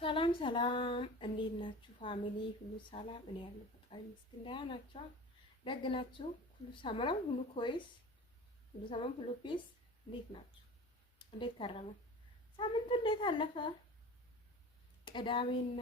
ሰላም ሰላም፣ እንዴት ናችሁ ፋሚሊ? ሁሉ ሰላም? እኔ ያለው ፈጣሪ ይመስገን ደህና ናችሁ? ደግ ናችሁ? ሁሉ ሰላም፣ ሁሉ ኮይስ፣ ሁሉ ሰላም፣ ሁሉ ፒስ። እንዴት ናችሁ? እንዴት ከረመ ሳምንቱ? እንዴት አለፈ? ቅዳሜና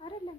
አይደለም?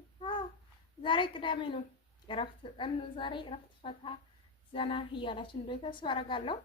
ዛሬ ቅዳሜ ነው። እረፍት ቀን ዛሬ። እረፍት ፈታ ዘና እያላችሁ እንደሆነ ተስፋ አደርጋለሁ።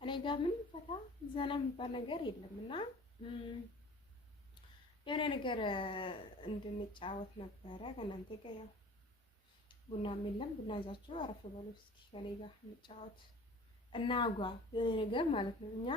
እኔ ጋር ምን ፈታ ዘና የሚባል ነገር የለምና የሆነ ነገር እንድንጫወት ነበረ ከእናንተ ጋር። ያው ቡናም የለም። ቡና ይዛችሁ አረፍ በሉ እስኪ ከኔ ጋር እንጫወት እና የሆነ ነገር ማለት ነው። እኛ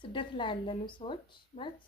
ስደት ላይ ያለኑ ሰዎች ማለት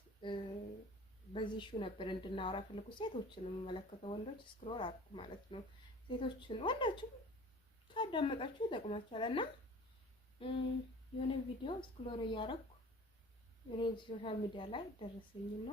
በዚህ ሹ ነበር እንድናወራ ፈልጉ። ሴቶችን የሚመለከተው ወንዶች ስክሮል አድርጉ ማለት ነው። ሴቶችን ወንዶችም ካዳመጣችሁ ይጠቅማችኋል። እና የሆነ ቪዲዮ ስክሮል እያደረኩ እኔ ሶሻል ሚዲያ ላይ ደረሰኝና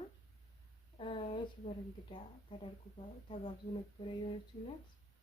ዩቲዩበር እንግዳ ተጋብዞ ነበረ።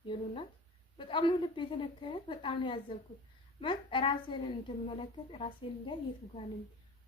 የሆኑናት በጣም ነው ልብ የተነካት። በጣም ነው ያዘንኩት። ማለት ራሴን እንድመለከት ራሴን እንደ የቱ ጋር ነኝ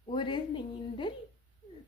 ወዴት ነኝ እንድል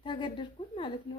ተገደድኩት ማለት ነው።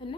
እና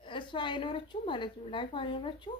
እሷ የኖረችው ማለት ነው ላይፏ የኖረችው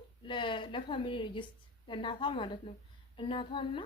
ለፋሚሊ ጀስት ለእናቷ ማለት ነው። እናቷና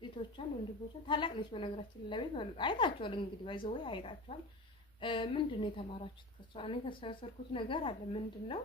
ቤቶቿን ወንድሞቿን ታላቅ ነች በነገራችን ለቤት ማለት አይታችኋል። እንግዲህ ባይዘው አይታችኋል። ምንድነው የተማራችሁት ከሷ? እኔ ከሰሰርኩት ነገር አለ። ምንድነው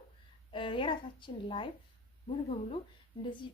የራሳችን ላይፍ ሙሉ በሙሉ እንደዚህ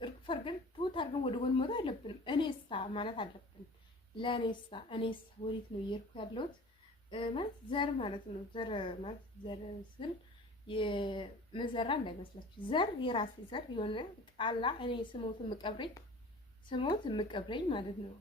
እርግፍ አድርገን ትውት አድርገን ወደ ጎን መቶ አይለብንም። እኔሳ ማለት አለብን። ለእኔሳ እኔሳ ወዴት ነው እየሄድኩ ያለሁት ማለት ዘር ማለት ነው። ዘር ማለት ዘር ስል የመዘራ እንዳይመስላችሁ። ዘር የራሴ ዘር የሆነ ቃላ እኔ ስሞት የምቀብረኝ ማለት ነው።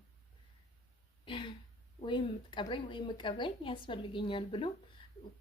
ወይም የምትቀብረኝ ወይም የምቀብረኝ ያስፈልገኛል ብሎ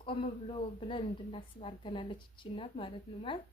ቆም ብሎ ብለን እንድናስብ አድርገናለች እቺ እናት ማለት ነው። ማለት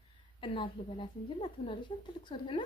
እናት ልበላት እንጂ እናት ሆናለች። ትልቅ ሰው እና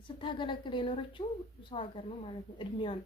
ስታገለግል የኖረችው ሰው ሀገር ነው ማለት ነው።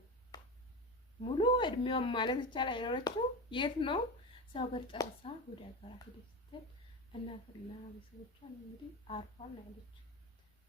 ሙሉ እድሜዋን ማለት ይቻላል የኖረችው የት ነው? ሰው ሀገር ጨርሳ ወደ ሀገራ ሄደች ስትል እናትና ቤተሰቦቿን እንግዲህ አርፏል ነው ያለችው።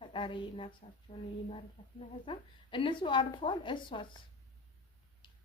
ፈጣሪ ነፍሳቸውን ይማርላትና ከዛ እነሱ አልፈዋል። እሷስ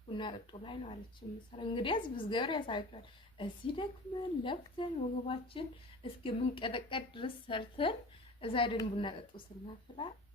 ቡና ጠጡ ላይ ነው አለች። ምሳሌ እንግዲህ ህዝብ ገብር ያሳያቸዋል። እዚህ ደክመን ለፍተን ወገባችን እስከምንቀጠቀጥ ድረስ ሰርተን እዛ ሄደን ቡና ጠጡ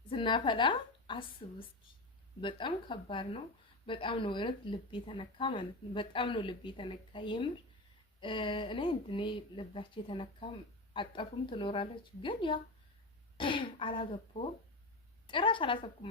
ስናፈላ አስቡ እስኪ። በጣም ከባድ ነው። በጣም ነው ወረት ልብ የተነካ ማለት ነው። በጣም ነው ልብ የተነካ የምር። እኔ ልባቸው የተነካም አጠፉም ትኖራለች ግን ያው አላገባሁም ጭራሽ አላሰብኩም።